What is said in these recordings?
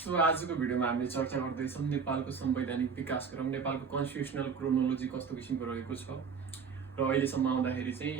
So आजको भिडियोमा हामीले चर्चा गर्दैछौँ नेपालको संवैधानिक विकासक्रम, नेपालको कन्स्टिट्युसनल क्रोनोलोजी कस्तो किसिमको रहेको छ र अहिलेसम्म आउँदाखेरि चाहिँ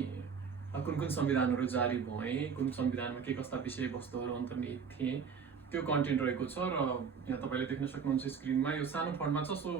कुन कुन संविधानहरू जारी भए, कुन संविधानमा के कस्ता विषयवस्तुहरू अन्तर्निहित थिए, त्यो कन्टेन्ट रहेको छ। र यहाँ तपाईँले देख्न सक्नुहुन्छ स्क्रिनमा, यो सानो फन्टमा छ, सो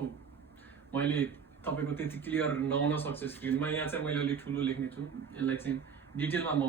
मैले तपाईँको त्यति क्लियर नहुन सक्छ स्क्रिनमा। यहाँ चाहिँ मैले अलिक ठुलो लेख्ने छु, यसलाई चाहिँ डिटेलमा म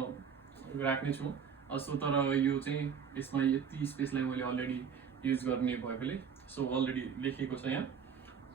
राख्ने छु। सो तर यो चाहिँ यसमा यति स्पेसलाई मैले अलरेडी युज गर्ने भएकोले सो अलरेडी लेखिएको छ यहाँ।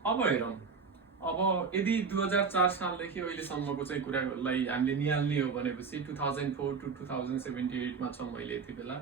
अब हेरौँ, अब यदि 2004 सालदेखि अहिलेसम्मको चाहिँ कुरालाई हामीले निहाल्ने हो भनेपछि 2004 to 2078 मा छौँ अहिले। यति बेला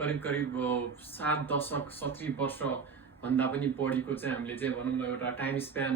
करिब करिब 7 दशक 70 वर्षभन्दा पनि बढीको चाहिँ हामीले चाहिँ भनौँ न एउटा टाइम स्प्यान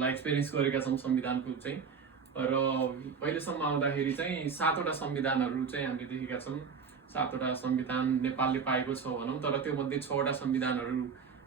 लाई एक्सपिरियन्स गरेका छौँ संविधानको चाहिँ। र अहिलेसम्म आउँदाखेरि चाहिँ 7वटा संविधानहरू चाहिँ हामीले देखेका छौँ। 7वटा संविधान नेपालले पाएको छ भनौँ, तर त्यो मध्ये 6वटा संविधानहरू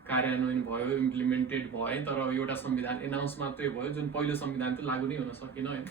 कार्यान्वयन भयो, इम्प्लिमेन्टेड भए, तर एउटा संविधान एनाउन्स मात्रै भयो, जुन पहिलो संविधान त लागू नै हुन सकेन होइन।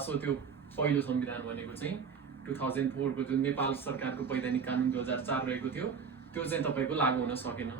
सो त्यो पहिलो संविधान भनेको चाहिँ 2004 को जुन नेपाल सरकारको वैधानिक कानुन 2004 रहेको थियो, त्यो चाहिँ तपाईँको लागू हुन सकेन।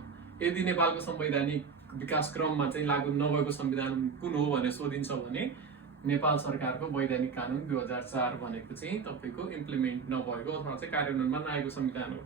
यदि नेपालको संवैधानिक विकासक्रममा चाहिँ लागू नभएको संविधान कुन हो भनेर सोधिन्छ भने नेपाल सरकारको वैधानिक कानुन 2004 भनेको चाहिँ तपाईँको इम्प्लिमेन्ट नभएको अथवा चाहिँ कार्यान्वयनमा नआएको संविधान हो।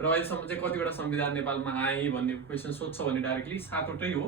र अहिलेसम्म चाहिँ कतिवटा संविधान नेपालमा आए भन्ने क्वेसन सोध्छ भने डाइरेक्टली 7वटै हो,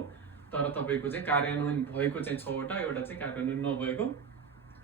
तर तपाईँको चाहिँ कार्यान्वयन भएको चाहिँ 6वटा, एउटा चाहिँ कार्यान्वयन नभएको।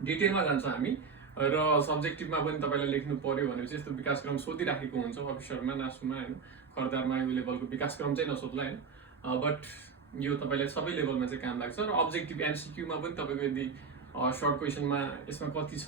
डिटेलमा जान्छौँ हामी। र सब्जेक्टिभमा पनि तपाईँलाई लेख्नु पर्यो भनेपछि यस्तो विकासक्रम सोधिराखेको हुन्छ अफिसरमा, नासुमा होइन, खरदारमा यो लेभलको विकासक्रम चाहिँ नसोध्ला होइन। बट यो तपाईँलाई सबै लेभलमा चाहिँ काम लाग्छ। र अब्जेक्टिभ एमसिक्यूमा पनि तपाईँको यदि सर्ट क्वेसनमा यसमा कति छ,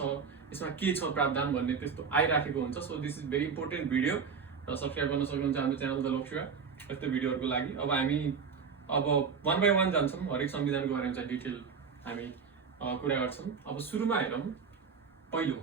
यसमा के छ प्रावधान भन्ने त्यस्तो आइराखेको हुन्छ। So this is very important video र सब्सक्राइब गर्न सक्नुहुन्छ हाम्रो च्यानल द लोकसेवा यस्तो भिडियोहरूको लागि। अब हामी अब 1 by 1 जान्छौँ, हरेक संविधानको बारेमा चाहिँ डिटेल हामी कुरा गर्छौँ। अब सुरुमा हेरौँ, पहिलो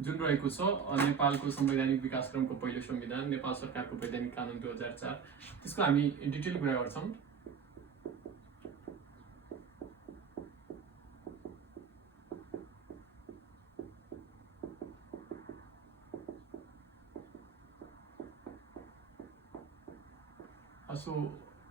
जुन रहेको छ नेपालको संवैधानिक विकासक्रमको पहिलो संविधान, नेपाल सरकारको वैधानिक कानुन 2004, त्यसको हामी डिटेल कुरा गर्छौँ। सो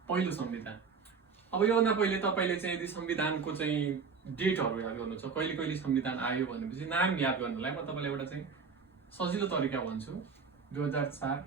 पहिलो संविधान, अब योभन्दा पहिले तपाईँले चाहिँ यदि संविधानको चाहिँ डेटहरू याद गर्नु छ, कहिले कहिले संविधान आयो भनेपछि नाम याद गर्नलाई म तपाईँलाई एउटा चाहिँ सजिलो तरिका भन्छु। 2004,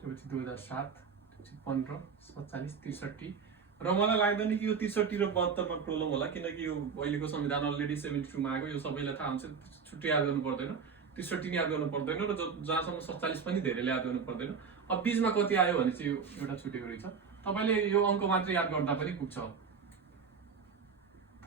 त्यसपछि 2007, त्यसपछि 15, 47, 63, र मलाई लाग्दैन कि यो 63 र 72मा प्रब्लम होला, किनकि यो अहिलेको संविधान अलरेडी 72 मा आएको, यो सबैलाई थाहा हुन्छ, छुट्टै याद गर्नु पर्दैन। 63 याद गर्नु पर्दैन र जहाँसम्म 47 पनि धेरैले याद गर्नु पर्दैन। अब बिचमा कति आयो भने चाहिँ यो एउटा छुटेको रहेछ, तपाईँले यो अङ्क मात्र याद गर्दा पनि पुग्छ।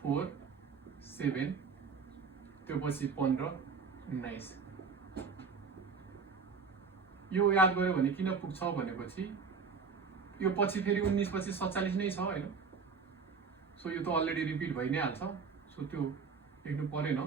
4, 7, त्यो पछि 15, 19, यो याद गर्यो भने किन पुग्छ भनेपछि यो पछि फेरि 19 पछि 47 नै छ होइन। सो यो त अलरेडी रिपिट भइ नै हाल्छ, सो त्यो लेख्नु परेन।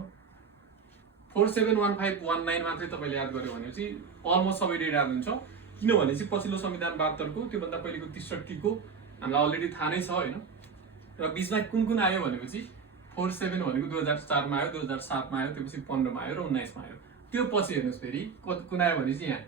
471519 मात्रै तपाईँले याद गर्यो भनेपछि अलमोस्ट सबै डेट याद हुन्छ, किनभने चाहिँ पछिल्लो संविधान 72 को, त्योभन्दा पहिलेको 63 को हामीलाई अलरेडी थाहा नै छ होइन। र बिचमा कुन कुन आयो भनेपछि 47 भनेको 2004 मा आयो, 2007 मा आयो, त्यसपछि 15 मा आयो र 19 मा आयो। त्यो पछि हेर्नुहोस् फेरि कुन आयो भनेपछि यहाँ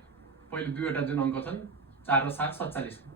पहिलो दुईवटा जुन अङ्क छन् 4 र 7, 47 को,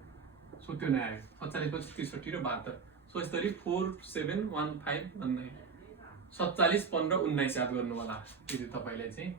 सो त्यो नै आयो। 47 पछि 63 र 72, सो यसरी 471519, 47, 15, 19 याद गर्नु होला। यदि तपाईँलाई चाहिँ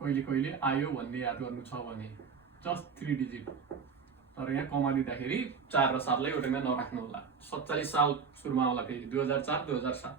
कहिले कहिले आयो भन्ने याद गर्नु छ भने जस्ट 3 डिजिट, तर यहाँ कमा दिँदाखेरि 4 र 7 लाई एउटैमा नराख्नु होला। 47 साल सुरुमा होला, फेरि 2004, 2007,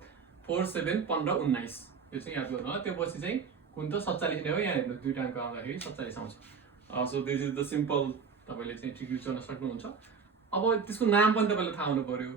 47, 15, 19 यो चाहिँ याद गर्नु होला। त्यो पछि चाहिँ कुन त 47 नै हो, यहाँ हेर्नु दुईटा अङ्क आउँदाखेरि 47 आउँछ। So this is the simple, तपाईँले चाहिँ ठिक युज गर्न सक्नुहुन्छ। अब त्यसको नाम पनि तपाईँलाई थाहा हुनु पर्यो।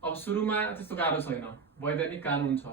अब सुरुमा त्यस्तो गाह्रो छैन, वैधानिक कानुन छ,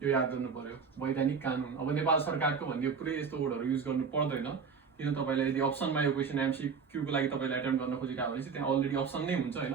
यो याद गर्नु पर्यो, वैधानिक कानुन। अब नेपाल सरकारको भन्ने पुरै यस्तो वर्डहरू युज गर्नु पर्दैन, किन तपाईँलाई यदि अप्सनमा यो क्वेसन एमसिक्यूको लागि तपाईँले एटेम्प गर्न खोजिरहेको भने चाहिँ त्यहाँ अलरेडी अप्सन नै हुन्छ होइन।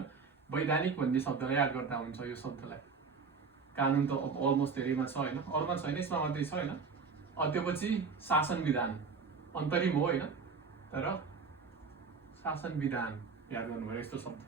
वैधानिक भन्ने शब्दलाई याद गर्दा हुन्छ, यो शब्दलाई। कानुन त अलमोस्ट धेरैमा छ होइन, अरूमा छैन, यसमा मात्रै छ होइन। त्यो पछि शासन विधान, अन्तरिम हो होइन, तर शासन विधान याद गर्नु पर्यो यस्तो शब्द।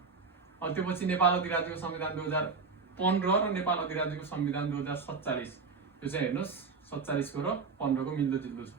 त्यो पछि नेपाल अधिराज्यको संविधान 2015 र नेपाल अधिराज्यको संविधान 2047, यो चाहिँ हेर्नुहोस् 47 को र 15 को मिल्दो जुल्दो छ।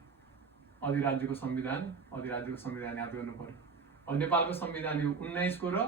अधिराज्यको संविधान याद गर्नु पर्यो। अब नेपालको संविधान यो 19 को र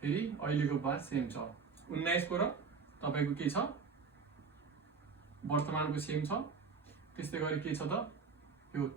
फेरि अहिलेको बाद सेम छ। 19 को र तपाईको के छ वर्तमानको सेम छ। त्यस्तै गरी के छ त यो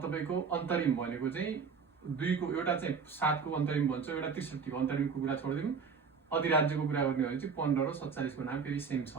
तपाईको अन्तरिम भनेको चाहिँ 2 को एउटा चाहिँ 7 को अन्तरिम भन्छ, एउटा 63 को अन्तरिमको कुरा छोड्दिउँ। अधिराज्यको कुरा गर्ने भने चाहिँ 15 र 47 को नाम फेरि सेम छ।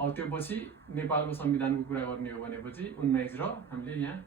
अब त्यो पछि नेपालको संविधानको कुरा गर्ने हो भनेपछि 19 र हामीले यहाँ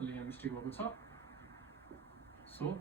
अलि यहाँ मिस्टेक भएको छ। सो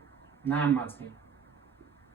नाममा चाहिँ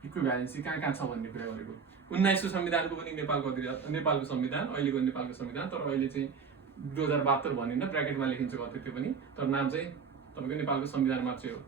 इक्विभ्यालेन्सी कहाँ छ भन्ने कुरा गरेको। 19 को संविधानको पनि नेपालको संविधान, अहिलेको नेपालको संविधान, तर अहिले चाहिँ 2072 भनिन्न, ब्र्याकेटमा लेखिन्छ कतै त्यो पनि, तर नाम चाहिँ तपाईको नेपालको संविधान मात्रै हो।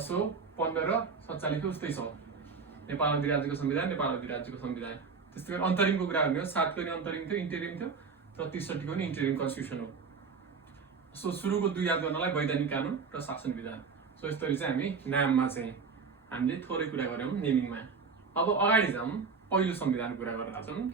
सो 15 र 47 को उस्तै छ। नेपाल अधिराज्यको संविधान, नेपाल अधिराज्यको संविधान। त्यस्तै गरी अन्तरिमको कुरा गर्ने हो, 7 को नि अन्तरिम थियो, इन्टरिम थियो, र 63 को नि इन्टरिम कन्स्टिट्युसन हो। सो सुरुको 2 याद गर्नलाई वैधानिक कानुन र शासन विधान। सो यसरी चाहिँ हामी नाममा चाहिँ हामीले थोरै कुरा गऱ्यौँ नेमिङमा। अब अगाडि जाउँ, पहिलो संविधानको कुरा गर्न लाग्छौँ।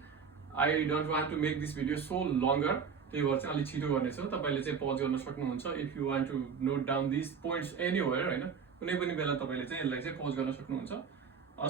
I don't want to make this video so longer, त्यही भएर चाहिँ अलिक छिटो गर्नेछु। तपाईँले चाहिँ पज गर्न सक्नुहुन्छ if you want to note down this points anywhere, होइन, कुनै पनि बेला तपाईँले चाहिँ यसलाई चाहिँ पज गर्न सक्नुहुन्छ।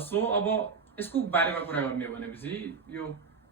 सो अब यसको बारेमा कुरा गर्ने हो भनेपछि यो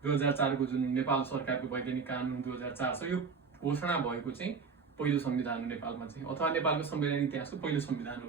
2004 को जुन नेपाल सरकारको वैधानिक कानुन 2004 छ, यो घोषणा भएको चाहिँ पहिलो संविधान हो नेपालमा चाहिँ, अथवा नेपालको संवैधानिक इतिहासको पहिलो संविधान हो।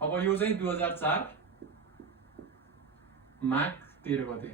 अब यो चाहिँ 2004 माघ 13 गते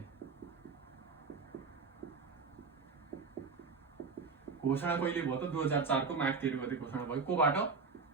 घोषणा कहिले भयो त? 2004 को माघ 13 गते घोषणा भयो। कोबाट?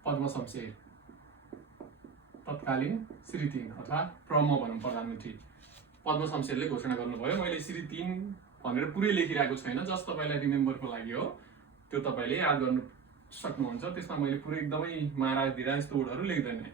पद्म शमशेर, तत्कालीन श्री 3 अथवा प्रमुख भनौँ प्रधानमन्त्री पद्म शमशेरले घोषणा गर्नुभयो। मैले श्री 3 भनेर पुरै लेखिरहेको छैन, जस्ट तपाईँलाई रिमेम्बरको लागि हो, त्यो तपाईँले याद गर्नु सक्नुहुन्छ। त्यसमा मैले पुरै एकदमै महाराज धिरा यस्तो वर्डहरू लेख्दैन।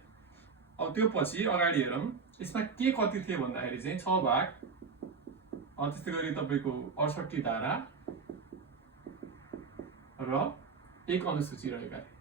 अब त्यो पछि अगाडि हेरौँ, यसमा के कति थिए भन्दाखेरि चाहिँ 6 भाग, त्यस्तै गरी तपाईँको 68 धारा र 1 अनुसूची रहेका थिए।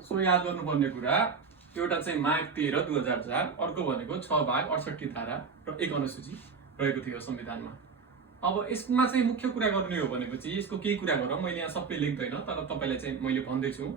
सो याद गर्नुपर्ने कुरा, एउटा चाहिँ माघ 13 2004, अर्को भनेको 6 भाग 68 धारा र 1 अनुसूची रहेको थियो संविधानमा। अब यसमा चाहिँ मुख्य कुरा गर्ने हो भनेपछि यसको केही कुरा गरौँ। मैले यहाँ सबै लेख्दैन, तर तपाईँलाई चाहिँ मैले भन्दैछु,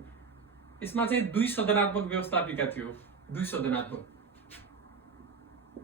यसमा चाहिँ 2 सदनात्मक व्यवस्थापिका थियो। 2 सदनात्मक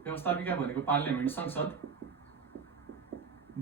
व्यवस्थापिका भनेको पार्लियामेन्ट, संसद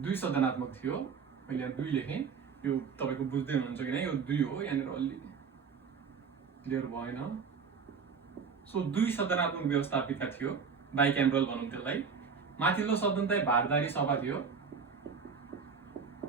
2 सदनात्मक थियो। मैले यहाँ 2 लेखेँ, यो तपाईँको बुझ्दै हुनुहुन्छ कि नै? यो 2 हो, यहाँनिर अलि क्लियर भएन। सो 2 सदनात्मक व्यवस्थापिका थियो, बाइक्यामरल भनौँ त्यसलाई। माथिल्लो सदन चाहिँ भारदारी सभा थियो।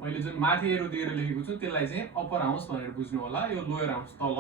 मैले जुन माथि एरो दिएर लेखेको छु त्यसलाई चाहिँ अप्पर हाउस भनेर बुझ्नु होला। यो लोयर हाउस तल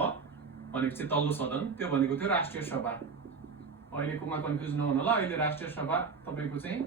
भनेको चाहिँ तल्लो सदन, त्यो भनेको थियो राष्ट्रिय सभा। अहिलेकोमा कन्फ्युज नहुनु होला, अहिले राष्ट्रिय सभा तपाईँको चाहिँ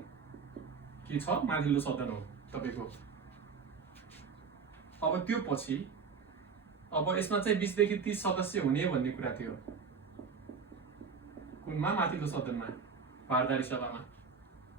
के छ? माथिल्लो सदन हो तपाईँको। अब त्यो पछि अब यसमा चाहिँ 20 देखि 30 सदस्य हुने भन्ने कुरा थियो। कुनमा? माथिल्लो सदनमा, भारदारी सभामा।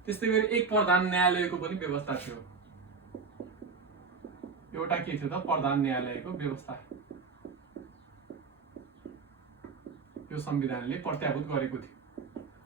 त्यस्तै गरी 1 प्रधान न्यायालयको पनि व्यवस्था थियो। एउटा के थियो त? प्रधान न्यायालयको व्यवस्था। यो संविधानले प्रत्याभूत गरेको थियो।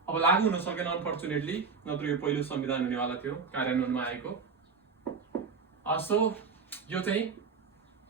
अब लागू हुन सकेन अनफर्चुनेटली, नत्र यो पहिलो संविधान हुनेवाला थियो, कार्यान्वयनमा आएको। सो यो चाहिँ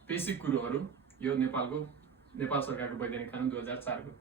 बेसिक कुरोहरू, यो नेपाल सरकारको वैधानिक कानुन 2004 को।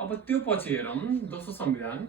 अब त्यो पछि हेरौँ दोस्रो संविधान।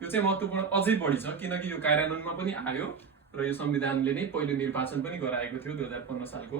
यो चाहिँ महत्त्वपूर्ण अझै बढी छ, किनकि यो कार्यान्वयनमा पनि आयो र यो संविधानले नै पहिलो निर्वाचन पनि गराएको थियो 2015 सालको।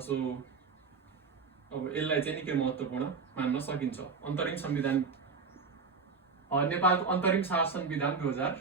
सो अब यसलाई चाहिँ निकै महत्त्वपूर्ण मान्न सकिन्छ। अन्तरिम संविधान, नेपालको अन्तरिम शासन विधान 2000,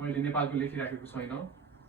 मैले नेपालको लेखिराखेको छैन,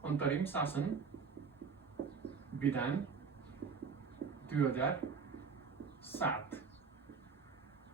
अन्तरिम शासन विधान 2007।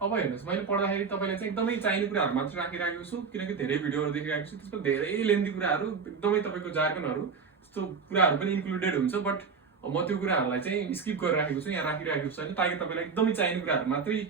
अब हेर्नुहोस्, मैले पढ्दाखेरि तपाईँलाई चाहिँ एकदमै चाहिने कुराहरू मात्र राखिराखेको छु, किनकि धेरै भिडियोहरू देखिरहेको छु, त्यसमा धेरै लेन्थी कुराहरू, एकदमै तपाईँको जार्गनहरू त्यस्तो कुराहरू पनि इन्क्लुडेड हुन्छ। बट म त्यो कुराहरूलाई चाहिँ स्किप गरिराखेको छु, यहाँ राखिराखेको छैन, ताकि तपाईँलाई एकदमै चाहिने कुराहरू मात्रै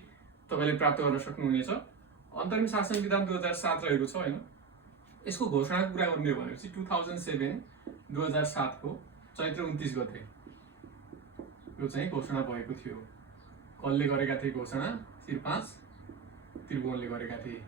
तपाईँले प्राप्त गर्न सक्नुहुनेछ। अन्तरिम शासन विधान 2007 रहेको छ, होइन? यसको घोषणाको कुरा गर्ने हो भनेपछि 2007 को चैत्र 29 गते यो चाहिँ घोषणा भएको थियो। कसले गरेका थिए घोषणा? श्री 5 त्रिभुवनले गरेका थिए।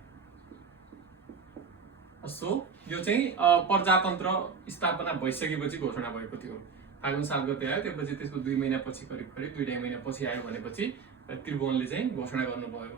सो यो चाहिँ प्रजातन्त्र स्थापना भइसकेपछि घोषणा भएको थियो। फागुन 7 गते आयो, त्यसपछि त्यसको 2 महिनापछि करिब 2.5 महिनापछि आयो भनेपछि त्रिभुवनले चाहिँ घोषणा गर्नुभयो।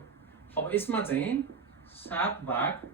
अब यसमा चाहिँ 7 भाग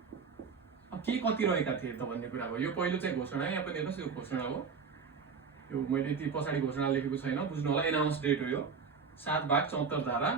के कति रहेका थिए त भन्ने कुरा हो। यो पहिलो चाहिँ घोषणा, यहाँ पनि हेर्नुहोस् यो घोषणा हो। यो मैले यति पछाडि घोषणा लेखेको छैन, बुझ्नु होला, एनाउन्स डेट हो यो। 7 भाग 74 धारा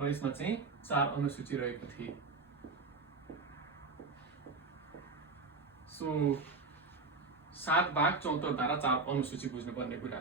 र यसमा चाहिँ 4 अनुसूची रहेको थिए। सो 7 भाग 74 धारा 4 अनुसूची बुझ्नुपर्ने कुरा।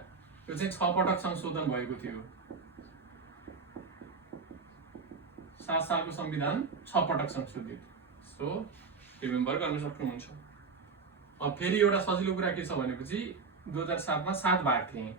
यो चाहिँ 6 पटक संशोधन भएको थियो। 7 सालको संविधान 6 पटक संशोधित। सो रिमेम्बर गर्न सक्नुहुन्छ। अब फेरि एउटा सजिलो कुरा के छ भनेपछि 2007 मा 7 भाग थिए,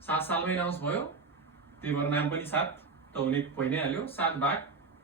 7 सालमै एनाउन्स भयो, त्यही भएर नाम पनि 7 त हुने भइ नै हाल्यो। 7 भाग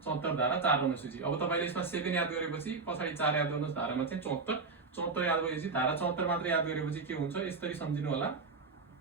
74 धारा 4 अनुसूची। अब तपाईले यसमा 7 याद गरेपछि पछाडि 4 याद गर्नुहोस्, धारामा चाहिँ 74 याद गरेपछि धारा 74 मात्र याद गरेपछि के हुन्छ यसरी सम्झिनु होला।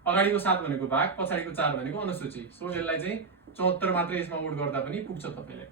अगाडिको 7 भनेको भाग, पछाडिको 4 भनेको अनुसूची। सो यसलाई चाहिँ 74 मात्र यसमा उड गर्दा पनि पुग्छ तपाईलाई।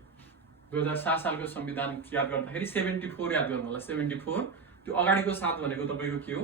2007 सालको संविधान याद गर्दाखेरि 74 याद गर्नु होला। 74 त्यो अगाडिको 7 भनेको तपाईको के हो,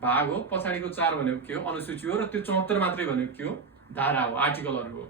भाग हो, पछाडिको 4 भनेको के हो, अनुसूची हो, र त्यो 74 मात्रै भनेको के हो, धारा हो, आर्टिकलहरु हो।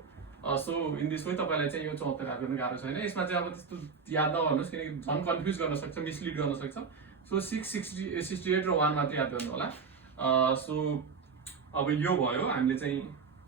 सो इन दिस वे तपाईलाई चाहिँ यो 74 याद गर्न गाह्रो छैन। यसमा चाहिँ अब त्यस्तो याद नगर्नुस् किनकि झन् कन्फ्युज गर्न सक्छ, मिसलिड गर्न सक्छ। सो 668 र 1 मात्र याद गर्नु होला। सो अब यो भयो, हामीले चाहिँ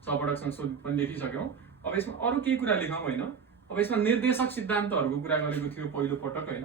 6 पटक संशोधित पनि लेखिसक्यौं। अब यसमा अरु केही कुरा लेखौं हैन। अब यसमा निर्देशक सिद्धान्तहरुको कुरा गरेको थियो पहिलो पटक हैन।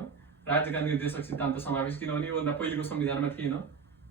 राज्यका निर्देशक सिद्धान्त समावेश, किनभने यो भन्दा पहिलेको संविधानमा थिएन।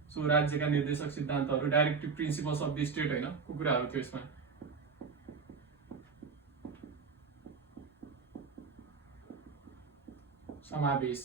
सो राज्यका निर्देशक सिद्धान्तहरु, डाइरेक्टिभ प्रिन्सिपल्स अफ द स्टेट हैन, को कुराहरु थियो यसमा। समावेश।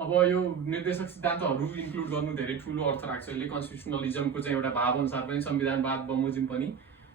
अब यो निर्देशक सिद्धान्तहरु इन्क्लुड गर्नु धेरै ठूलो अर्थ राख्छ। यसले कन्स्टिट्युसनलिजमको चाहिँ एउटा भाव अनुसार पनि, संविधानवाद बमोजिम पनि,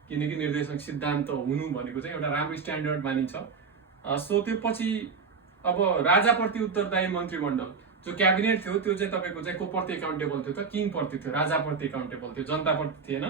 किनकि निर्देशक सिद्धान्त हुनु भनेको चाहिँ एउटा राम्रो स्ट्यान्डर्ड मानिन्छ। सो त्यो पछि अब राजाप्रति उत्तरदायी मन्त्रीमण्डल जो क्याबिनेट थियो त्यो चाहिँ तपाईको चाहिँ को प्रति एकाउन्टेबल थियो त, किङ प्रति थियो, राजाप्रति एकाउन्टेबल थियो, जनताप्रति थिएन।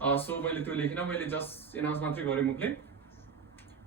सो मैले त्यो लेखिन, मैले जस्ट एनाउन्स मात्रै गरे मुखले।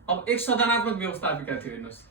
अब एक सदनात्मक व्यवस्थापिका थियो। हेर्नुस्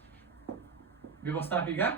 व्यवस्थापिका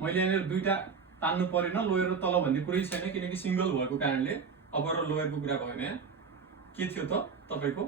मैले यहाँनिर दुईटा तान्नु परेन, लोयर र तल भन्ने कुरै छैन किनकि सिंगल भएको कारणले अपर र लोयरको कुरा भएन। यहाँ के थियो त तपाईको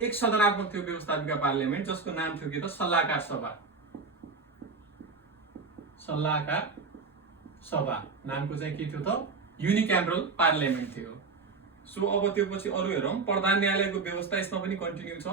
एक सदनात्मक थियो व्यवस्थापिका पार्लियामेन्ट, जसको नाम थियो के त सल्लाहकार सभा। सल्लाहकार सभा नामको चाहिँ के थियो त युनिक्यामरल पार्लियामेन्ट थियो। सो अब त्यो पछि अरु हेरौं। प्रधान न्यायालयको व्यवस्था यसमा पनि कन्टिन्यू छ।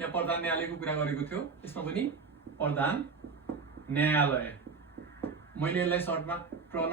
यहाँ प्रधान न्यायालयको कुरा गरेको थियो, यसमा पनि प्रधान न्यायालय। मैले यसलाई सर्टमा प्रन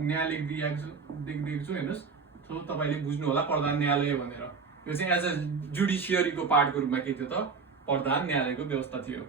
न्यायालय दिएको छु हेर्नुस्। सो तपाईले बुझ्नु होला प्रधान न्यायालय भनेर। यो चाहिँ एज अ जुडिसियरीको पार्टको रूपमा के थियो त प्रधान न्यायालयको व्यवस्था थियो।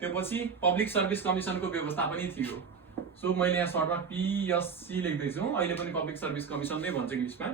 त्यसपछि पब्लिक सर्भिस कमिसनको व्यवस्था पनि थियो। सो मैले यहाँ सर्टमा पीएससी लेख्दै छु, अहिले पनि पब्लिक सर्भिस कमिसन नै भन्छ इंग्लिशमा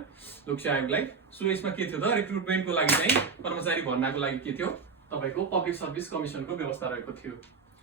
लोकसेवा आयोगलाई। सो यसमा के थियो त रिक्रुटमेन्टको लागि चाहिँ कर्मचारी भर्नाको लागि के थियो तपाईको पब्लिक सर्भिस कमिसनको व्यवस्था रहेको थियो।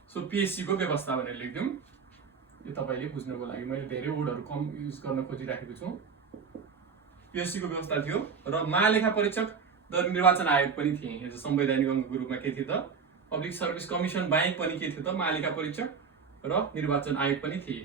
सो पीएससी को व्यवस्था भनेर लेख्दियौं। यो तपाईले बुझ्नको लागि मैले धेरै वर्डहरु कम युज गर्न खोजिराखेको छु। पीएससी को व्यवस्था थियो र महालेखा परीक्षक र निर्वाचन आयोग पनि थिए। एज अ संवैधानिक अंगको रूपमा के थियो त पब्लिक सर्भिस कमिसन बाहेक पनि के थियो त महालेखा परीक्षक र निर्वाचन आयोग पनि थिए।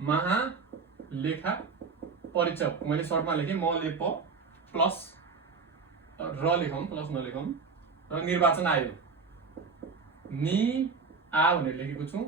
महालेखा परीक्षक मैले सर्टमा लेखे मलेप प्लस र लेखौं, प्लस नलेखौं, र निर्वाचन आयोग नि आ भनेर लेखेको छु।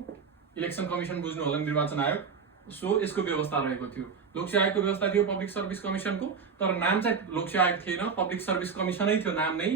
इलेक्सन कमिसन बुझ्नु होला, निर्वाचन आयोग। सो यसको व्यवस्था रहेको थियो। लोकसेवा आयोगको व्यवस्था थियो पब्लिक सर्भिस कमिसनको, तर नाम चाहिँ लोकसेवा आयोग थिएन, पब्लिक सर्भिस कमिसनै थियो नाम नै।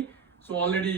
सो अलरेडी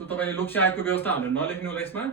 सो तपाईले लोकसेवा आयोगको व्यवस्था भनेर नलेख्नु होला, यसमा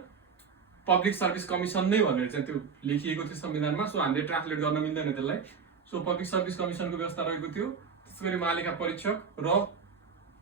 पब्लिक सर्भिस कमिसन नै भनेर चाहिँ त्यो लेखिएको थियो संविधानमा। सो हामीले ट्रान्सलेट गर्न मिल्दैन त्यसलाई। सो पब्लिक सर्भिस कमिसनको व्यवस्था रहेको थियो। त्यसैगरी महालेखा परीक्षक र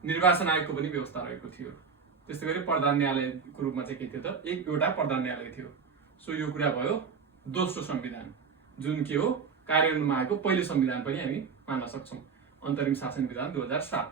निर्वाचन आयोगको पनि व्यवस्था रहेको थियो। त्यसैगरी प्रधान न्यायालयको रूपमा चाहिँ के थियो त एउटा प्रधान न्यायालय थियो। सो यो कुरा भयो दोस्रो संविधान, जुन के हो कार्यान्वयनमा आएको पहिलो संविधान पनि हामी मान्न सक्छौं। अन्तरिम शासन विधान 2007।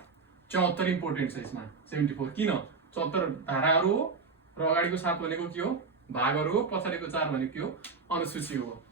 74 इम्पोर्टेन्ट छ यसमा। 74 किन 74 धाराहरु हो र अगाडिको 7 भनेको के हो भागहरु हो, पछाडिको 4 भनेको के हो अनुसूची हो।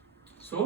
सो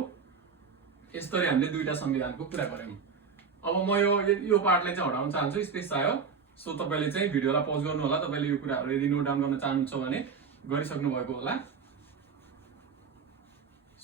यसरी हामीले दुईटा संविधानको कुरा गर्यौं। अब म यो पार्टलाई चाहिँ हटाउन चाहन्छु, स्पेस चाहियो। सो तपाईले चाहिँ भिडियोलाई पज गर्नु होला। तपाईले यो कुराहरु यदि नोट डाउन गर्न चाहनुहुन्छ भने गरिसक्नु भएको होला।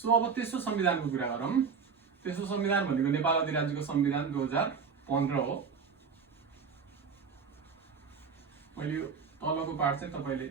सो अब तेस्रो संविधानको कुरा गरौँ। तेस्रो संविधान भनेको नेपाल अधिराज्यको संविधान 2015 हो। मैले यो तलको पार्ट चाहिँ तपाईले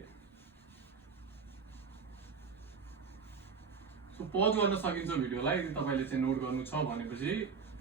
सो पज गर्न सकिन्छ भिडियोलाई यदि तपाईले चाहिँ नोट गर्नु छ भनेपछि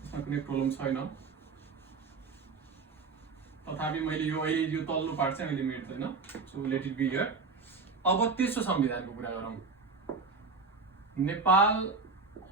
त्यसमा कुनै प्रब्लम छैन। तथापि मैले यो अहिले यो तल्लो पार्ट चाहिँ अहिले मेट्दैन। So let it be here. अब तेस्रो संविधानको कुरा गरौँ। नेपाल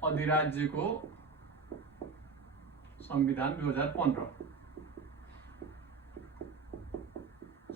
अधिराज्यको संविधान 2015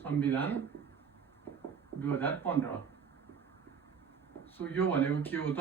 संविधान 2015। सो यो भनेको के हो त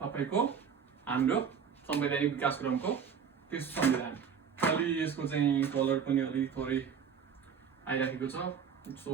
तपाईको हाम्रो संवैधानिक विकासक्रमको तेस्रो संविधान। अलि यसको चाहिँ कलर पनि अलि थोरै आइराखेको छ। सो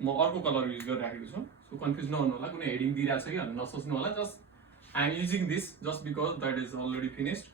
म अर्को कलर युज गरिराखेको छु। सो कन्फ्युज नहुनु होला, कुनै हेडिङ दिइरहेको छ कि भन्ने नसोच्नु होला। Just I am using this just because that is already finished.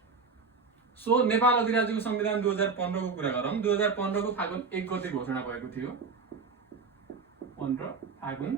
So Nepal अधिराज्यको संविधान 2015 को कुरा गरौँ। 2015 को फागुन 1 गते घोषणा भएको थियो। 15 फागुन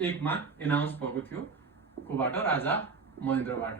1 मा एनाउन्स भएको थियो। कोबाट? राजा महेन्द्रबाट।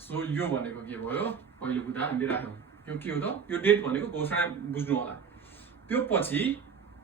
सो यो भनेको के भयो? पहिलो कुरा हामीले राख्यौं। यो के हो त? यो डेट भनेको घोषणा बुझ्नु होला। त्यो पछि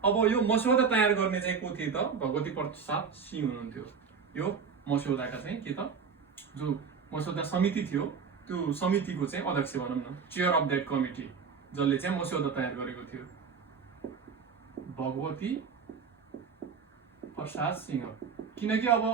अब यो मस्यौदा तयार गर्ने चाहिँ को थिए त? भगवती प्रसाद सिंह हुनुहुन्थ्यो। यो मस्यौदाका चाहिँ के त जो मस्यौदा समिति थियो त्यो समितिको चाहिँ अध्यक्ष भनौं न, चेयर अफ दैट कमिटी, जसले चाहिँ मस्यौदा तयार गरेको थियो भगवती प्रसाद सिंह। किनकि अब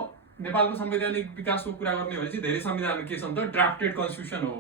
नेपालको संवैधानिक विकासको कुरा गर्ने हो भने चाहिँ धेरै संविधान के छन् त ड्राफ्टेड कन्स्टिट्युसन हो।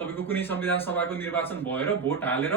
तपाईको कुनै संविधान सभाको निर्वाचन भएर भोट हालेर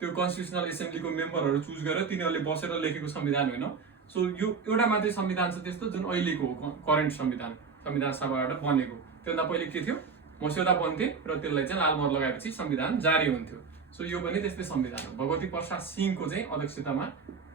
त्यो कन्स्टिट्युसनल एसेम्ब्लीको मेम्बरहरू चुज गरेर तिनीहरूले बसेर लेखेको संविधान होइन। सो यो एउटा मात्रै संविधान छ त्यस्तो जुन अहिलेको हो, करेन्ट संविधान सभाबाट बनेको। त्योभन्दा पहिले के थियो? मस्यौदा बन्थे र त्यसलाई चाहिँ लालमोहर लगाएपछि संविधान जारी हुन्थ्यो। सो यो पनि त्यस्तै संविधान हो। भगवती प्रसाद सिंहको चाहिँ अध्यक्षतामा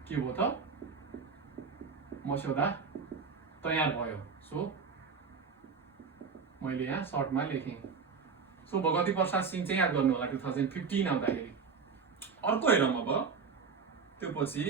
के भयो त मस्यौदा तयार भयो। सो मैले यहाँ सर्टमा लेखेँ। सो भगवती प्रसाद सिंह चाहिँ याद गर्नु होला 2015 आउँदाखेरि। अर्को हेरौँ अब त्यो पछि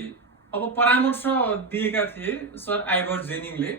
अब परामर्श दिएका थिए सर आइभर जेनिङले,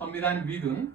संविधानविद हुन्।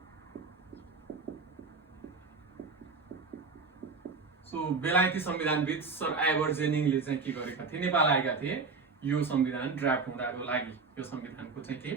सो बेलायती संविधानविद सर आइभर जेनिङले चाहिँ के गरेका थिए? नेपाल आएका थिए यो संविधान ड्राफ्ट हुँदाको लागि, यो संविधानको चाहिँ के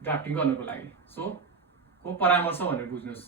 ड्राफ्टिङ गर्नको लागि। सो को परामर्श भनेर बुझ्नुस्।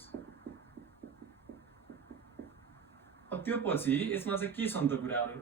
त्यो पछि यसमा चाहिँ के छन् त कुराहरू?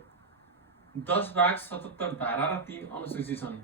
10 भाग 77 धारा र 3 अनुसूची छन्।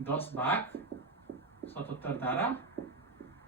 10 भाग 77 धारा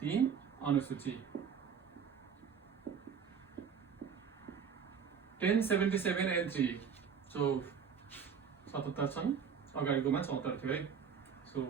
3 अनुसूची। 1077 and 3। सो 77 छन्, अगाडिकोमा 74 थियो है। सो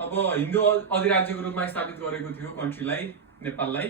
अब हिन्दू अधिराज्यको रूपमा स्थापित गरेको थियो कन्ट्रीलाई, नेपाललाई।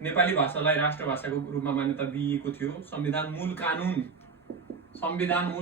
नेपाली भाषालाई राष्ट्रभाषाको रूपमा मान्यता दिएको थियो। संविधान मूल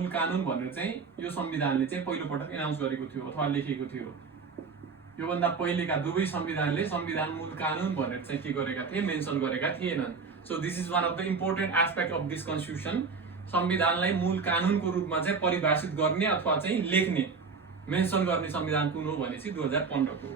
कानुन भनेर चाहिँ यो संविधानले चाहिँ पहिलो पटक एनाउन्स गरेको थियो अथवा लेखेको थियो। योभन्दा पहिलेका दुवै संविधानले संविधान मूल कानुन भनेर चाहिँ के गरेका थिए? मेन्सन गरेका थिएनन्। So this is one of the important aspect of this constitution. संविधानलाई मूल कानुनको रूपमा चाहिँ परिभाषित गर्ने अथवा चाहिँ लेख्ने, मेन्सन गर्ने संविधान कुन हो भनेपछि 2015 को।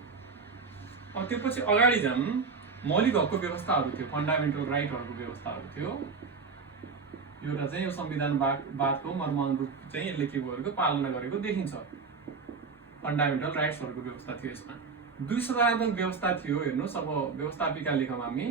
अब त्यो पछि अगाडि जाऊँ। मौलिक हकको व्यवस्थाहरू थियो, फन्डामेन्टल राइटहरूको व्यवस्थाहरू थियो। एउटा चाहिँ यो संविधान वादको मर्मअनुरूप चाहिँ यसले के गरेको पालना गरेको देखिन्छ। फन्डामेन्टल राइट्सहरूको व्यवस्था थियो। यसमा 2 सदनात्मक व्यवस्था थियो। हेर्नुहोस्, अब व्यवस्थापिका लेखौँ हामी,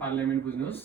पार्लियामेन्ट बुझ्नुहोस्।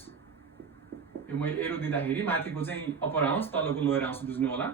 यो मैले एरो दिँदाखेरि माथिको चाहिँ अप्पर हाउस, तलको लोयर हाउस बुझ्नु होला।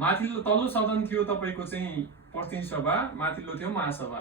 माथिल्लो तल्लो सदन थियो तपाईको चाहिँ प्रतिनिधि सभा, माथिल्लो थियो महासभा।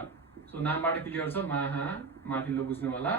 सो नामबाट क्लियर छ, माथिल्लो बुझ्नु होला,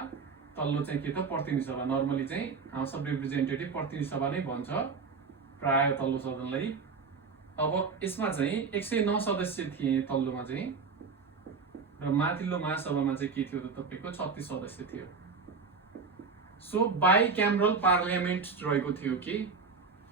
तल्लो चाहिँ के त प्रतिनिधि सभा। नर्मली चाहिँ हाउस अफ रिप्रेजेन्टेटिभ प्रतिनिधि सभा नै भन्छ प्राय तल्लो सदनलाई। अब यसमा चाहिँ 109 सदस्य थिए तल्लोमा चाहिँ, र माथिल्लो महासभामा चाहिँ के थियो त तपाईको 36 सदस्य थियो। सो बाइ क्यामरल पार्लियामेन्ट रहेको थियो कि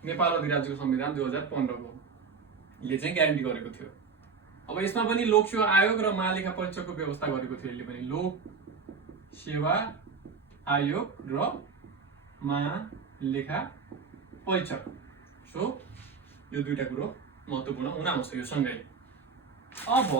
नेपाल अधिराज्यको संविधान 2015 को ले चाहिँ ग्यारेन्टी गरेको थियो। अब यसमा पनि लोक सेवा आयोग र महालेखा परीक्षकको व्यवस्था गरेको थियो। यसले पनि लोक सेवा आयोग र महालेखा परीक्षक। सो यो दुईटा कुरो महत्त्वपूर्ण हुन आउँछ यो सँगै। अब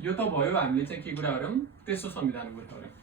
यो त भयो हामीले चाहिँ के कुरा गर्यौं तेस्रो संविधानको कुरा गर्यौं।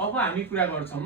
अब हामी कुरा गर्छौं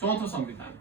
चौथो संविधान।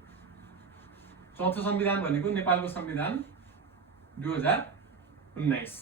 चौथो संविधान भनेको नेपालको संविधान 2019।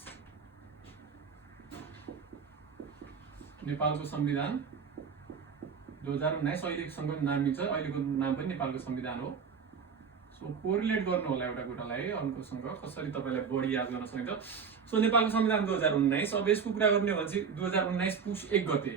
नेपालको संविधान 2019 अहिलेसँग नाम मिल्छ, अहिलेको नाम पनि नेपालको संविधान हो। सो कोरिलेट गर्नु होला एउटा कुरालाई अर्कोसँग कसरी तपाईलाई बढी याद गर्न सकिन्छ। सो नेपालको संविधान 2019। अब यसको कुरा गर्ने हो भने चाहिँ 2019 पुस 1 गते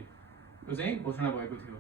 यो चाहिँ घोषणा भएको थियो।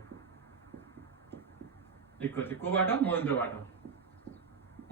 1 गते कोबाट? महेन्द्रबाट।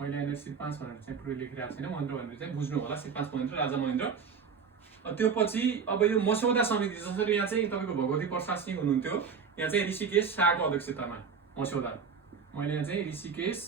मैले यहाँ श्री 5 भनेर चाहिँ पुरै लेखिरहेको छैन, महेन्द्र भनेर चाहिँ बुझ्नु होला। श्री 5 महेन्द्र, राजा महेन्द्र। त्यो पछि अब यो मस्यौदा समिति जसरी यहाँ चाहिँ तपाईको भगवती प्रसाद सिंह हुनुहुन्थ्यो, यहाँ चाहिँ ऋषिकेश शाहको अध्यक्षतामा मस्यौदा, मैले यहाँ चाहिँ ऋषिकेश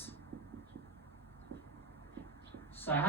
शाह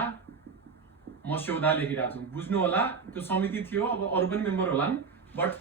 मस्यौदा लेखिरहेको छु। बुझ्नु होला त्यो समिति थियो। अब अरु पनि मेम्बर होलान्, बट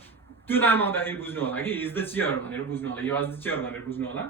त्यो नाम आउँदाखेरि बुझ्नु होला कि इज द चेयर भनेर बुझ्नु होला, यो वाज द चेयर भनेर बुझ्नु होला।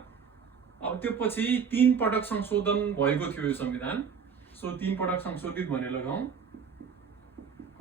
अब त्यो पछि 3 पटक संशोधन भएको थियो यो संविधान। सो 3 पटक संशोधित भनेर लगाउँ।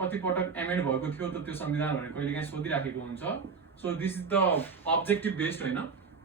कति पटक एमेन्ड भएको थियो त त्यो संविधान भनेर कहिलेकाहीँ सोधिराखेको हुन्छ। So this is the objective based हैन,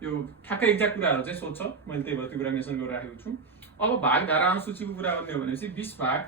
यो ठ्याक्कै एक्ज्याक्ट कुराहरु चाहिँ सोध्छ, मैले त्यही भएर त्यो कुरा मेन्सन गरिराखेको छु। अब भाग धारा अनुसूचीको कुरा गर्ने हो भनेपछि 20 भाग,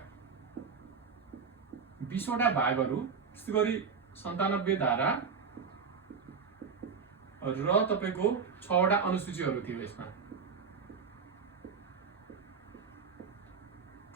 20 वटा भागहरु, त्यस्तै गरी 97 धारा र तपाईको 6 वटा अनुसूचीहरु थियो यसमा।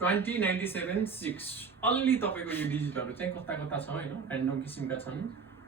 2097-6 अलि तपाईको यो डिजिटहरु चाहिँ कता कता छ हैन, र्यान्डम किसिमका छन्,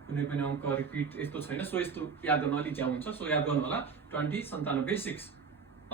कुनै पनि अंक रिपिट यस्तो छैन। सो यस्तो याद गर्न अलि च्याउ हुन्छ। सो याद गर्नु होला 2097-6।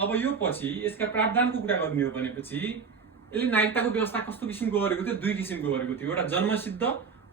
अब यो पछि यसका प्रावधानको कुरा गर्ने हो भनेपछि यसले नागरिकताको व्यवस्था कस्तो किसिमको गरेको थियो? 2 किसिमको गरेको थियो। एउटा जन्मसिद्ध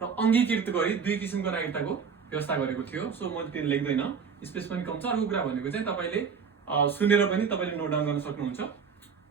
र अंगीकृत गरी 2 किसिमको नागरिकताको व्यवस्था गरेको थियो। सो मैले त्यो लेख्दैन, स्पेस पनि कम छ। अर्को कुरा भनेको चाहिँ तपाईले सुनेर पनि तपाईले नोट डाउन गर्न सक्नुहुन्छ।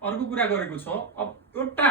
अर्को कुरा गरेको छ, अब एउटा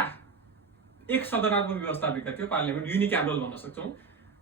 एक सदनात्मक व्यवस्थापिका थियो, पार्लियामेन्ट युनिक्यामरल भन्न सक्छौं।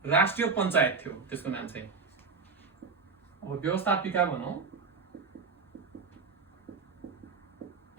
राष्ट्रिय पञ्चायत थियो त्यसको नाम चाहिँ। अब व्यवस्थापिका भनौं,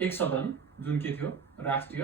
एक सदन जुन के थियो राष्ट्रिय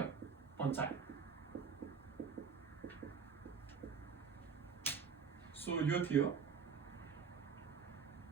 पञ्चायत। सो यो थियो।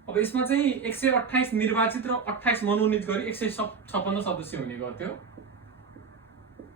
अब यसमा चाहिँ 128 निर्वाचित र 28 मनोनित गरी 156 सदस्य हुने गर्थ्यो।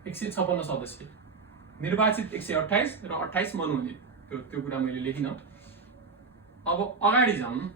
156 सदस्य, निर्वाचित 128 र 28 मनोनित। त्यो कुरा मैले लेखिन। अब अगाडि जाउँ,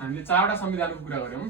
हामीले 4 वटा संविधानको कुरा गर्यौं।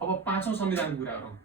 अब 5औं संविधानको कुरा गरौँ।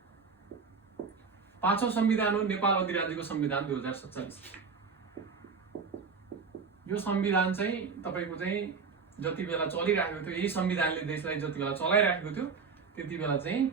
5औं संविधान हो नेपाल अधिराज्यको संविधान 2047। यो संविधान चाहिँ तपाईको चाहिँ जति बेला चलिराखेको थियो, यही संविधानले देशलाई जति बेला चलाइराखेको थियो त्यति बेला चाहिँ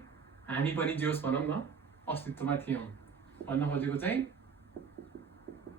हामी पनि जेहोस् भनौं न अस्तित्वमा थियौं। भन्न खोजेको चाहिँ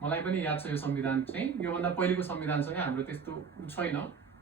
मलाई पनि याद छ यो संविधान चाहिँ योभन्दा पहिलेको संविधानसँग हाम्रो त्यस्तो छैन।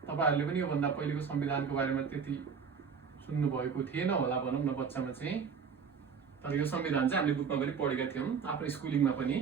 तपाईहरुले पनि योभन्दा पहिलेको संविधानको बारेमा त्यति सुन्नु भएको थिएन होला भनौं न बच्चामा चाहिँ। तर यो संविधान चाहिँ हामीले बुकमा पनि पढेका थियौं, आफ्नो स्कुलिङमा पनि।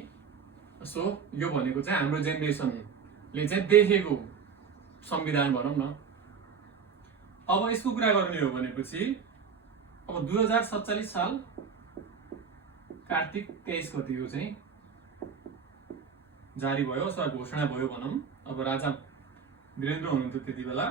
सो यो भनेको चाहिँ हाम्रो जेनेरेसनले चाहिँ देखेको संविधान भनौं न। अब यसको कुरा गर्ने हो भनेपछि अब 2047 साल कार्तिक 23 गते यो चाहिँ जारी भयो अथवा घोषणा भयो भनौं। अब राजा वीरेन्द्र हुनुहुन्थ्यो त्यति बेला।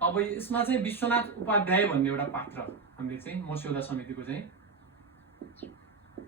अब यसमा चाहिँ विश्वनाथ उपाध्याय भन्ने एउटा पात्र हामीले चाहिँ मस्यौदा समितिको चाहिँ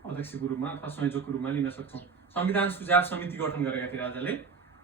अध्यक्षको रूपमा अथवा संयोजकको रूपमा लिन सक्छौं। संविधान सुझाव समिति गठन गरेका थिए राजाले।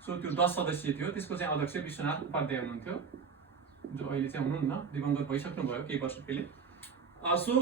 सो त्यो 10 सदस्यीय थियो, त्यसको चाहिँ अध्यक्ष विश्वनाथ उपाध्याय हुनुहुन्थ्यो, जो अहिले चाहिँ हुनुहुन्न, दिवंगत भइसक्नु भयो केही वर्ष पहिले। सो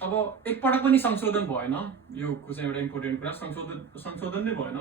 अब एकपटक पनि संशोधन भएन, यो चाहिँ एउटा इम्पोर्टेन्ट कुरा। संशोधन नै भएन।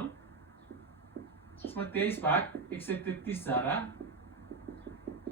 यसमा 23 भाग, 133 धारा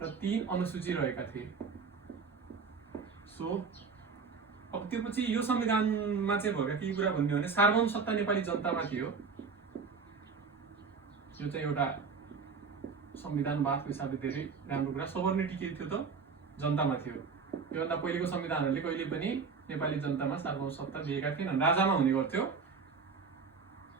र 3 अनुसूची रहेका थिए। सो अब त्यो पछि यो संविधानमा चाहिँ भएका के कुरा भन्ने हो भने सार्वभौम सत्ता नेपाली जनतामा थियो। यो चाहिँ एउटा संविधानवादको हिसाबले धेरै राम्रो कुरा। सबर्निटी के थियो त? जनतामा थियो। योभन्दा पहिलेको संविधानहरूले कहिले पनि नेपाली जनतामा सार्वभौम सत्ता दिएका थिएनन्, राजामा हुने गर्थ्यो।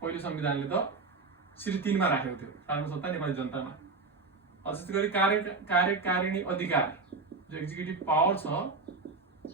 पहिलो संविधानले त श्री 3 मा राखेको थियो सार्वभौम सत्ता नेपाली जनतामा। त्यस्तै गरी कार्यकारिणी अधिकार जो एक्जिक्युटिभ पावर छ,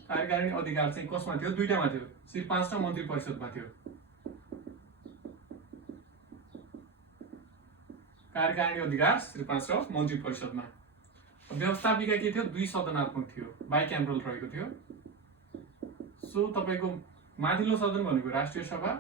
कार्यकारिणी अधिकार चाहिँ कसमा थियो? दुईटामा थियो, श्री 5 र मन्त्री परिषदमा थियो। कार्यकारिणी अधिकार श्री 5 र मन्त्री परिषदमा। व्यवस्थापिका के थियो? 2 सदनात्मक थियो, बाइक्याम्ब्रल रहेको थियो। सो तपाईको माथिल्लो सदन भनेको राष्ट्रिय सभा,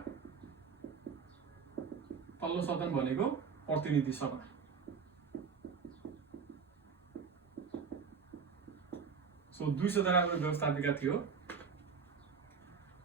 तल्लो सदन भनेको प्रतिनिधि सभा। सो 2 सदनात्मक व्यवस्थापिका थियो।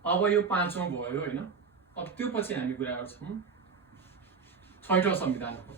अब यो 5औं भयो हैन। अब त्यो पछि हामी कुरा गर्छौं 6औं संविधानको।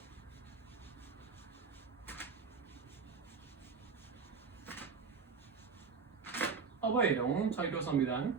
अब हेरौं 6औं संविधान,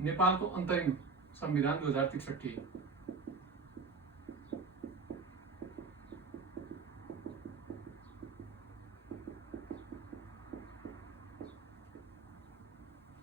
नेपालको अन्तरिम संविधान 2063।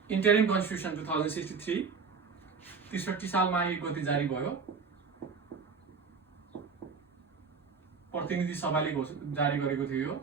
इन्टरिम कन्स्टिट्युसन 2063 63 सालमा यो गति जारी भयो। प्रतिनिधि सभाले जारी गरेको थियो यो।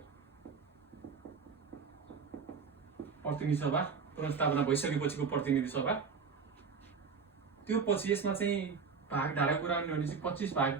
प्रतिनिधि सभा पुनर्स्थापना भइसकेपछिको प्रतिनिधि सभा। त्यो पछि यसमा चाहिँ भाग धारा कुरा गर्ने भने चाहिँ 25 भाग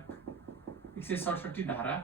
167 धारा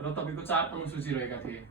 र तपाईको 4 अनुसूची रहेका थिए।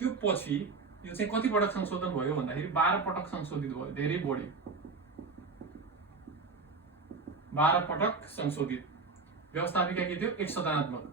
त्यो पछि यो चाहिँ कति पटक संशोधन भयो भन्दाखेरि 12 पटक संशोधित भयो, धेरै बढ्यो। 12 पटक संशोधित। व्यवस्थापिका के थियो? 1 सदनात्मक।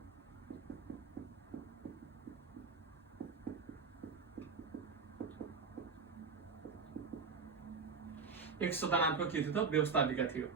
एक सदनात्मक के थियो त? व्यवस्थापिका थियो।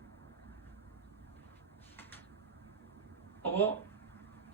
अब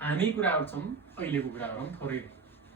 हामी कुरा गर्छौं अहिलेको कुरा गरौँ थोरै।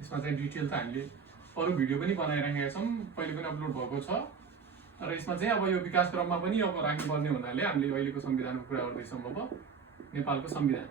यसमा चाहिँ डिटेल त हामीले अरु भिडियो पनि बनाइराखेका छौं, पहिले पनि अपलोड भएको छ। र यसमा चाहिँ अब यो विकास क्रममा पनि अब राख्नुपर्ने हुनाले हामीले अहिलेको संविधानको कुरा गर्दैछौं। अब नेपालको संविधान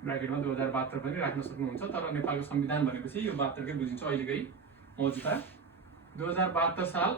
ब्राकेटमा 2072 पनि राख्न सक्नुहुन्छ, तर नेपालको संविधान भनेपछि यो 72 कै बुझिन्छ अहिलेकै मौजुदा। 2072 साल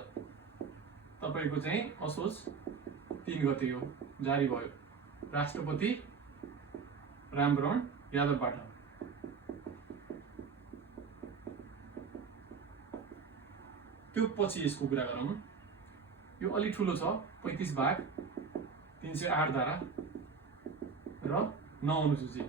तपाईको चाहिँ असोज 3 गते हो जारी भयो, राष्ट्रपति रामवरण यादवबाट। त्यो पछि यसको कुरा गरौँ। यो अलि ठुलो छ, 35 भाग 308 धारा र 9 अनुसूची।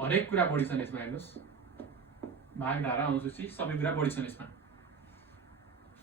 हरेक कुरा बढी छन् यसमा, हेर्नुस्। भाग धारा अनुसूची सबै कुरा बढी छन् यसमा।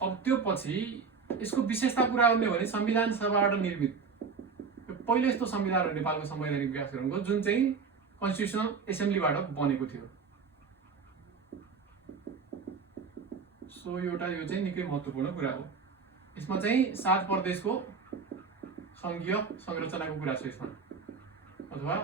अब त्यो पछि यसको विशेषता कुरा गर्ने हो भने संविधान सभाबाट निर्मित पहिलो यस्तो संविधान हो नेपालको संवैधानिक विकास क्रमको जुन चाहिँ कन्स्टिट्युसनल एसेम्ब्लीबाट बनेको थियो। सो एउटा यो चाहिँ निकै महत्त्वपूर्ण कुरा हो। यसमा चाहिँ 7 प्रदेशको संघीय संरचनाको कुरा छ यसमा, अथवा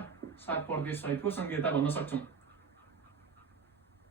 7 प्रदेश सहितको संघीयता भन्न सक्छौं।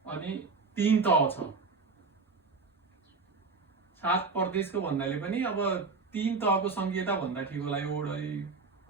अनि 3 तह छ। 7 प्रदेशको भन्नाले पनि अब 3 तहको संघीयता भन्दा ठिक होला, यो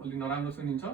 अलि नराम्रो सुनिन्छ।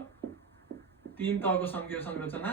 3 तहको संघीय संरचना,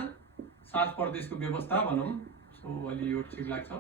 7 प्रदेशको व्यवस्था भनौं। सो अलि यो ठिक लाग्छ।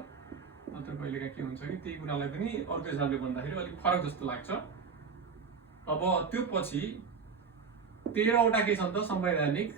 नत्र कहिलेका के हुन्छ कि त्यही कुरालाई पनि अर्को हिसाबले भन्दाखेरि अलिक फरक जस्तो लाग्छ। अब त्यो पछि 13वटा के छन् त संवैधानिक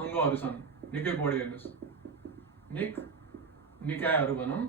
अङ्गहरू छन्, निकै बढी। हेर्नुस्, निकायहरू भनौं।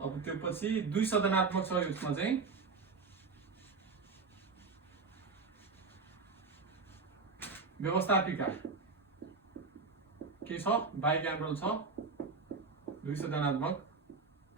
अब त्यो पछि 2 सदनात्मक छ। यसमा चाहिँ व्यवस्थापिका के छ? बाइक्याम्ब्रल छ, 2 सदनात्मक।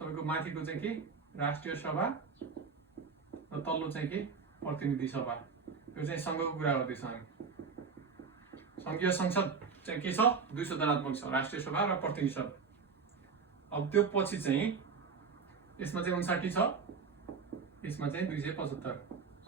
तपाईको माथिको चाहिँ के? राष्ट्रिय सभा र तल्लो चाहिँ के? प्रतिनिधि सभा। यो चाहिँ संघको कुरा गर्दैछ हामी। संघीय संसद चाहिँ के छ? 2 सदनात्मक छ, राष्ट्रिय सभा र प्रतिनिधि सभा। अब त्यो पछि चाहिँ यसमा चाहिँ 59 छ, यसमा चाहिँ 275।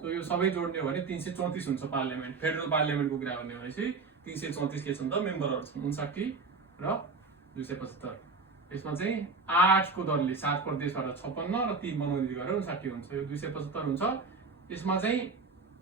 सो यो सबै जोड्ने हो भने 334 हुन्छ पार्लियामेन्ट। फेडरल पार्लियामेन्टको कुरा गर्ने हो भने चाहिँ 334 के छन् त? मेम्बरहरू छन्, 59 र 275। यसमा चाहिँ 8 को दरले 7 प्रदेशबाट 56 र 3 मनोनित गरेर 59 हुन्छ। यो 275 हुन्छ। यसमा चाहिँ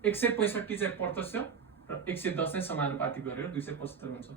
165 चाहिँ प्रत्यक्ष र 110 चाहिँ समानुपातिक गरेर 275 हुन्छ।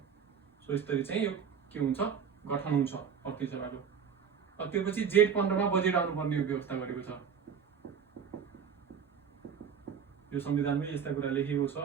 सो यसरी चाहिँ यो के हुन्छ? गठन हुन्छ प्रतिनिधि सभाको। त्यो पछि जेठ 15 मा बजेट आउनुपर्ने व्यवस्था गरेको छ। यो संविधानमै यस्ता कुरा लेखिएको छ।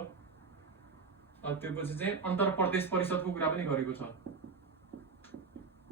त्योपछि चाहिँ अन्तर प्रदेश परिषदको कुरा पनि गरेको छ।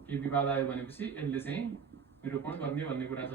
के विवाद आयो भनेपछि यसले चाहिँ निरूपण गर्ने भन्ने कुरा छ।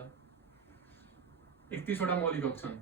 31 वटा मौलिक हक छन्।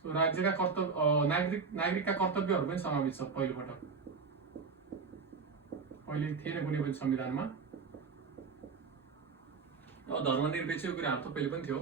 सो राज्यका कर्तव्य नागरिकका कर्तव्यहरू पनि समावेश छ। पहिलोपटक पहिले थिएन कुनै पनि संविधानमा। धर्मनिरपेक्षको कुराहरू त पहिले पनि थियो।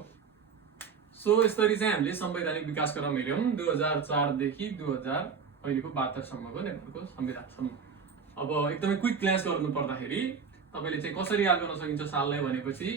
सो यसरी चाहिँ हामीले संवैधानिक विकासक्रम हेऱ्यौँ 2004 देखि 2000 अहिलेको 72 सम्मको नेपालको संविधानसम्म। अब एकदमै क्विक ग्ल्यान्स गर्नु पर्दाखेरि तपाईले चाहिँ कसरी याद गर्न सकिन्छ साललाई भनेपछि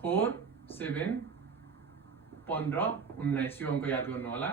4, 7, 15, 19 यो अङ्क याद गर्नु होला।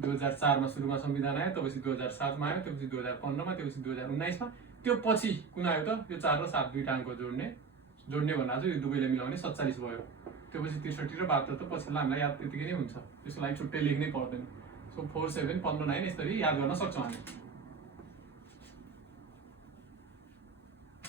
2004 मा सुरुमा संविधान आयो, त्यसपछि 2007 मा आयो, त्यसपछि 2015 मा, त्यसपछि 2019 मा। त्यो पछि कुन आयो त? यो 4 र 7 दुईटा अङ्क जोड्ने भन्दा चाहिँ यो दुवैले मिलाउने 47 भयो। त्यसपछि 63 र 72 त पछिल्ला हामीलाई याद त्यतिकै नै हुन्छ, त्यसको लागि छुट्टै लेख्नै पर्दैन। सो 4, 7, 15, 9 यसरी याद गर्न सक्छौँ हामी।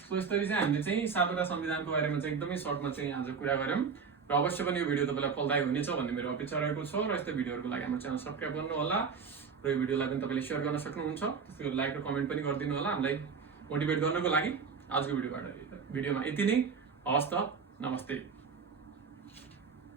सो यसरी चाहिँ हामीले चाहिँ 7 वटा संविधानको बारेमा चाहिँ एकदमै सर्टमा चाहिँ आज कुरा गऱ्यौँ र अवश्य पनि यो भिडियो तपाईँलाई फलदायक हुनेछ भन्ने मेरो अपेक्षा रहेको छ। र यस्तै भिडियोहरूको लागि हाम्रो च्यानल सब्स्क्राइब गर्नु होला र यो भिडियोलाई पनि तपाईँले सेयर गर्न सक्नुहुन्छ। त्यसै गरी लाइक र कमेन्ट पनि गरिदिनु होला हामीलाई मोटिभेट गर्नको लागि। आजको भिडियोमा यति नै। हवस् त, नमस्ते।